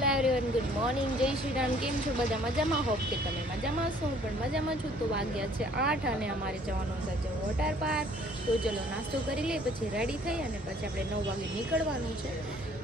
હાલો everyone, good morning, જય શ્રી રામ. કેમ છો બધા? મજામાં? હોપ કે તમે મજામાં છો. પણ મજામાં છું. તો વાગ્યા છે 8 અને અમારે જવાનું છે વોટર પાર્ક. તો ચલો નાસ્તો કરી લઈએ, પછી રેડી થઈ અને પછી આપણે 9 વાગે નીકળવાનું છે.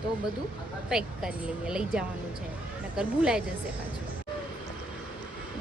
તો બધું પેક કરી લઈએ, લઈ જવાનું છે, નકર ભૂલાઈ જશે પાછું.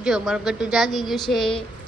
જો બરગટું જાગી ગયું છે,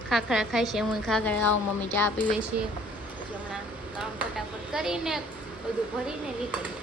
ખાખરા ખાય છે. હું ખાખરા ખાઉં, મમ્મી ચા પીવે છે. પછી હમણાં કામ ફટાફટ કરીને બધું ભરીને નીકળીએ.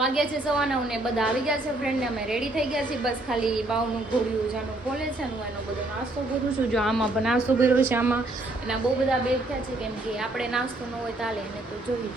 વાગ્યા છે 9:15 ને બધા આવી ગયા છે ફ્રેન્ડ ને. અમે રેડી થઈ ગયા છીએ. બસ ખાલી બાવનું ઘોડ્યું જાનું ખોલે છે ને એનો બધો નાસ્તો ભરું છું. જો આમાં પણ નાસ્તો ભર્યો છે. આમાં એના બહુ બધા બેગ થયા છે, કેમ કે આપણે નાસ્તો ન હોય ચાલે એને તો જોઈ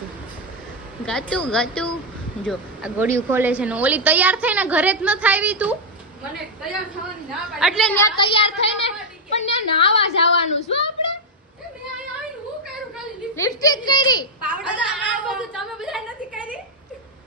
ગાતું જો આ ઘોડ્યું ખોલે છે ને ઓલી તૈયાર થઈને ઘરે જ ન થાવી તું મને તૈયાર થવાની ના પાડી એટલે ત્યાં તૈયાર થઈને પણ ત્યાં નાવા જવાનું શું આપણે મે આવીને હું કર્યું ખાલી લિપસ્ટિક કરી પાવડર આ બધું તમે બધા નથી કરી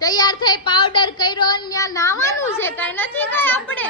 તૈયાર થઈ પાવડર કર્યો અને ત્યાં નાવાનું છે કઈ નથી કઈ આપણે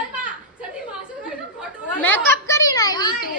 મેકઅપ કરીને આવી તું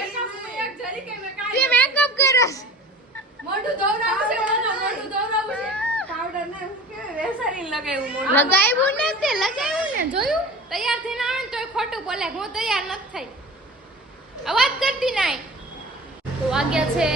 એક જરી કે મેકઅપ કર્યો મોઢું દોરાવું છે મોઢું દોરાવું છે પાવડર ને હું કે વેસરીન લગાવ્યું ને તે લગાવ્યું ને જોયું તૈયાર થઈને આવે તોય ખોટું બોલે હું તૈયાર નથી થઈ અવાજ કરતી નાય. તો વાગ્યા છે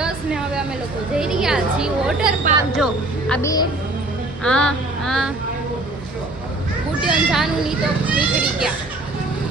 10 ને હવે અમે લોકો જઈ રહ્યા છીએ વોટર પાર્ક. જો આ બે બુટિયન જાનું ની તો નીકળી ગયા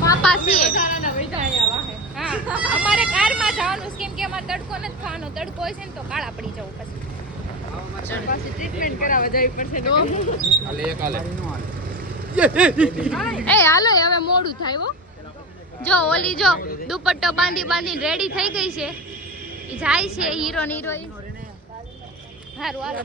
પાપા છે. અમારે કારમાં જવાનું કેમ કે અમારે તડકો નથી ખાવાનો. તડકો હોય છે ને તો કાળા પડી જવું પછી ટ્રીટમેન્ટ કરાવવા જવી પડશે. એ હાલો હવે મોડું થાય હો. જો ઓલી જો દુપટ્ટો બાંધીને રેડી થઈ ગઈ છે, એ જાય છે હીરો ને હિરોઈન. હારું હાલો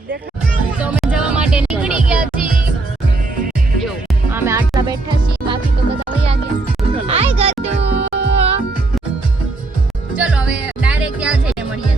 તો અમે જવા માટે નીકળી ગયા છીએ. જો અમે આટલા બેઠા છીએ, બાકી તો બધા વયા ગયા. આઈ ગતું ચલો હવે ડાયરેક્ટ ત્યાં જઈને મળીએ.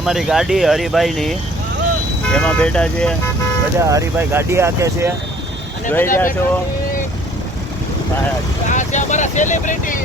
અમારી ગાડી હરિભાઈ ની એમાં બેઠા છે બધા. હરિભાઈ ગાડી હાકે છે, જોઈ રહ્યા છો. અમારા સેલિબ્રિટી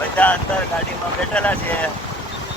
બધા અંદર ગાડીમાં બેઠેલા છે,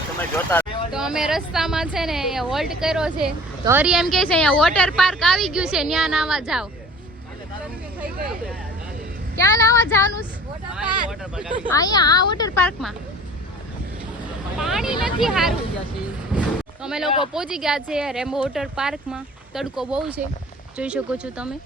તમે જોતા. તો અમે રસ્તામાં છે ને અહીંયા હોલ્ટ કર્યો છે. તો હરી એમ કે છે અહીંયા વોટર પાર્ક આવી ગયું છે, ત્યાં નાવા જાવ. ક્યાં નાવા જવાનું? અહીંયા આ વોટર પાર્કમાં પાણી નથી સારું. તો અમે લોકો પહોંચી ગયા છે રેમ્બો વોટર પાર્કમાં. તડકો બહુ છે, જોઈ શકો છો તમે.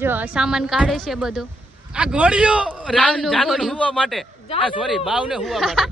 જો સામાન કાઢે છે બધો. આ ઘોડીઓ જાનું હુવા માટે સોરી બાવને હુવા માટે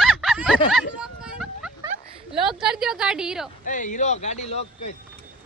લોક કરી દો ગાડી. હીરો હીરો ગાડી લોક કરી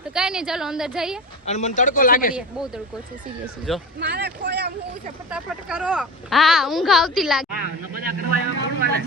તો કઈ નહીં, ચાલો અંદર જઈએ. અને મને તડકો લાગે, બહુ તડકો છે સિરિયસલી. જો મારે ખોયા હું છે, ફટાફટ કરો. હા ઊંઘ આવતી લાગે. હા બધા કરવા એવા કોણવાલે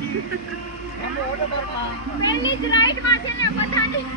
પેલી જ રાઈડ માં છે ને બધાની.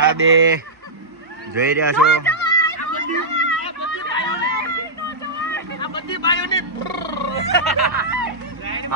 આ બે જોઈ રહ્યા છો.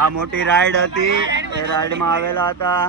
આ મોટી રાઈડ હતી, એ રાઈડમાં આવેલા હતા.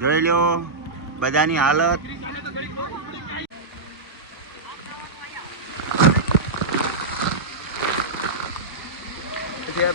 જોઈ લો બધાની હાલત.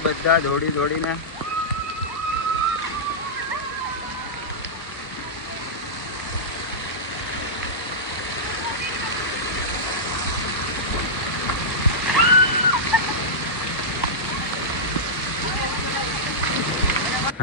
બધા દોડીને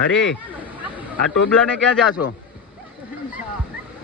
હરી આ ટોબલા ને ક્યાં જાશો?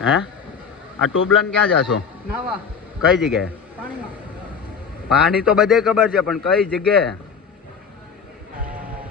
હે આ ટોબલા ને ક્યાં જાશો? કઈ જગ્યાએ? પાણી તો બધે ખબર છે, પણ કઈ જગ્યાએ?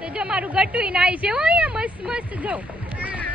તો જો મારું ગટુઈ નાઈ છે અહીંયા મસ્ત મસ્ત.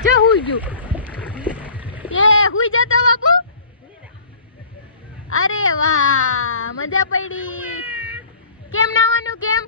જો હુઈ ગયું. એ હુઈ જતો બાપુ. અરે વાહ મજા પડી. કેમ નાવાનું કેમ?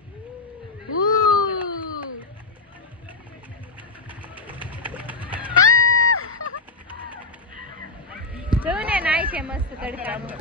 જોને નાઈ છે મસ્ત તડકામાં.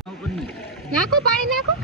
નાખો પાણી નાખો.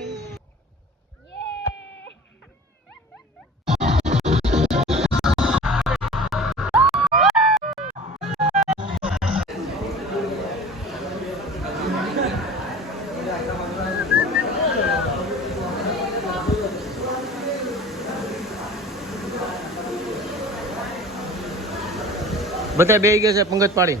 બધા બે ગયા છે પંગત પાડી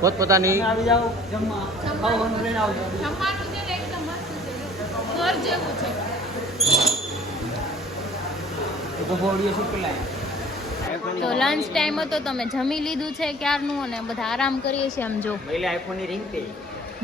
પોતપોતાની જમવાનું છે ને એકદમ મસ્ત છે ઘર જેવું છે. તો લંચ ટાઈમ હતો તો અમે જમી લીધું છે ક્યારનું અને બધા આરામ કરીએ છીએ. આમ જો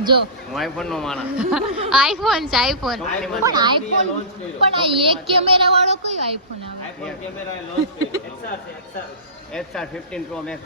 જો આઈફોન નો માણસ આઈફોન છે આઈફોન પણ આઈફોન પણ આ એક કેમેરા વાળો કયો આઈફોન આવે XR15 Pro Max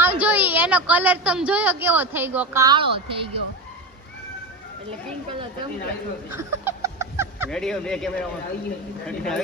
આમ જોઈ એનો કલર તમે જોયો કેવો થઈ ગયો કાળો થઈ ગયો એટલે પિંક કલર વિડિયો બે કેમેરામાં આવી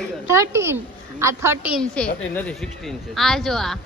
ગયો 13 આ 13 છે નથી 16 છે આ જો આ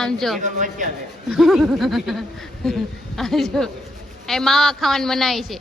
આમ જો આ જો એ માવા ખાવાનું મનાય છે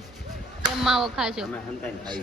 કેમ માવો ખાશો અમે હંતાઈને ખાઈ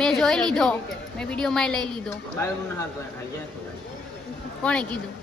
મેં જોઈ લીધો મેં વિડીયોમાં લઈ લીધો કોણે કીધું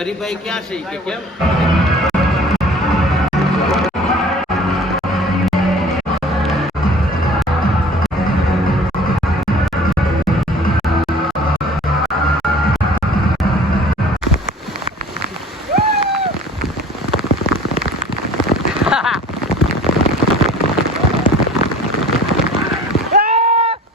હરીભાઈ ક્યાં છે કે કેમ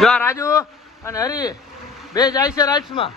જો આ રાજુ અને હરી બે જાય છે રાઇટ્સ માં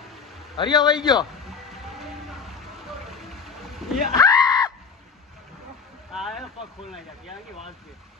હરિયા વહી ગયો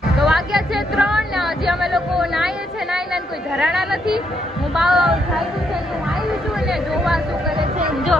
તો વાગ્યા છે 3 ને હજી અમે લોકો નાઈએ છે નાઈને કોઈ ધરાણા નથી. હું બાવ ખાઈ છે હું આવી છું ને જોવા શું કરે છે. જો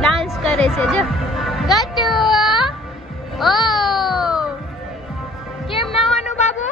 ડાન્સ કરે છે જો ગટુ ઓ કેમ નાવાનું બાબુ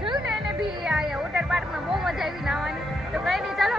જોયું ને એને બી આયા વોટર પાર્કમાં બહુ મજા આવી નાવાની. તો કઈ નહીં ચાલો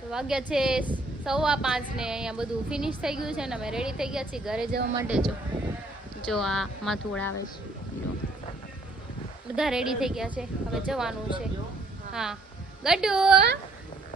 તો વાગ્યા છે 5:15 ને અહીંયા બધું ફિનિશ થઈ ગયું છે ને અમે રેડી થઈ ગયા છીએ ઘરે જવા માટે. જો આ માથું ઉડાવે છે જો બધા રેડી થઈ ગયા છે હવે જવાનું છે. હા ગડુ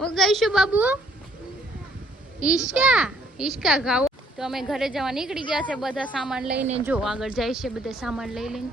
હું ગઈશું બાબુ ઈશ્કા ખાવ. તો અમે ઘરે જવા નીકળી ગયા છે બધા સામાન લઈને. જો આગળ જાય છે બધા સામાન લઈ લઈને.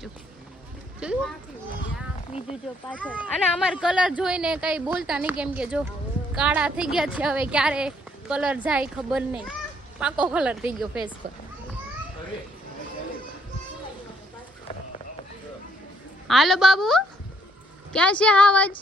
જો જોયું બીજું જો પાછળ અને અમાર કલર જોઈને કઈ બોલતા નહીં કેમ કે જો કાળા થઈ ગયા છે. હવે ક્યારે કલર જાય ખબર નહીં. પાકો કલર થઈ ગયો ફેસ પર. હાલો બાબુ ક્યાં છે હાવજ?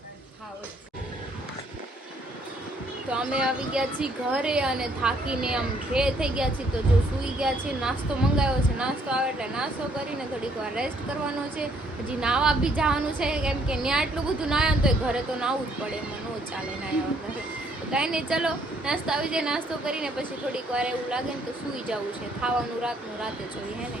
તો અમે આવી ગયા છીએ ઘરે અને થાકીને આમ ઘે થઈ ગયા છીએ. તો જો સૂઈ ગયા છીએ. નાસ્તો મંગાવ્યો છે. નાસ્તો આવે એટલે નાસ્તો કરીને થોડીક વાર રેસ્ટ કરવાનો છે. હજી નાવા બી જવાનું છે કેમ કે ત્યાં એટલું બધું નાયા તો ઘરે તો નાવું જ પડે. એમાં ન ચાલે નાયા વગર. તો કાંઈ નહીં ચલો નાસ્તો આવી જાય. નાસ્તો કરીને પછી થોડીક વાર એવું લાગે ને તો સૂઈ જવું છે. ખાવાનું રાતનું રાતે જોઈએ હે ને.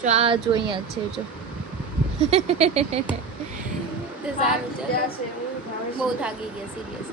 જો આ જો અહીંયા જ છે જો તો સારું છે. બહુ થાકી ગયા સિરિયસ.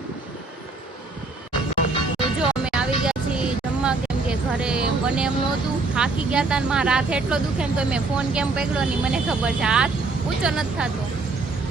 જો અમે આવી ગયા છીએ જમવા કેમ કે ઘરે બને એમ નહોતું. થાકી ગયા હતા ને મારા હાથ એટલો દુખે ને તો મેં ફોન કેમ પકડ્યો નહીં મને ખબર છે. હાથ ઊંચો નથી થતો.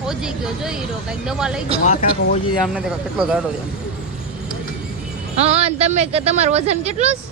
ઓજી ગયો જોઈ રહ્યો કંઈક દવા લઈ ગયો. કેટલો દાડો છે? હા તમે તમારું વજન કેટલું છે?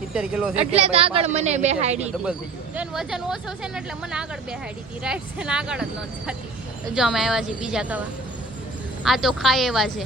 70 કિલો છે એટલે જ આગળ મને બેહાડી ડબલ હતી. થઈ ગયું. વજન ઓછો છે ને એટલે મને આગળ બેહાડી હતી. રાઈટ છે ને આગળ જ નહોતી થતી. તો જો અમે આવ્યા છીએ બીજા કવા. આ તો ખાય એવા છે.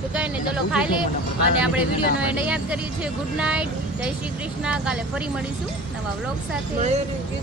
તો કઈ નહીં ચલો ખાઈ લે અને આપણે વિડીયોનો એન્ડ યાદ કરીએ છીએ. ગુડ નાઇટ, જય શ્રી કૃષ્ણ. કાલે ફરી મળીશું નવા વ્લોગ સાથે.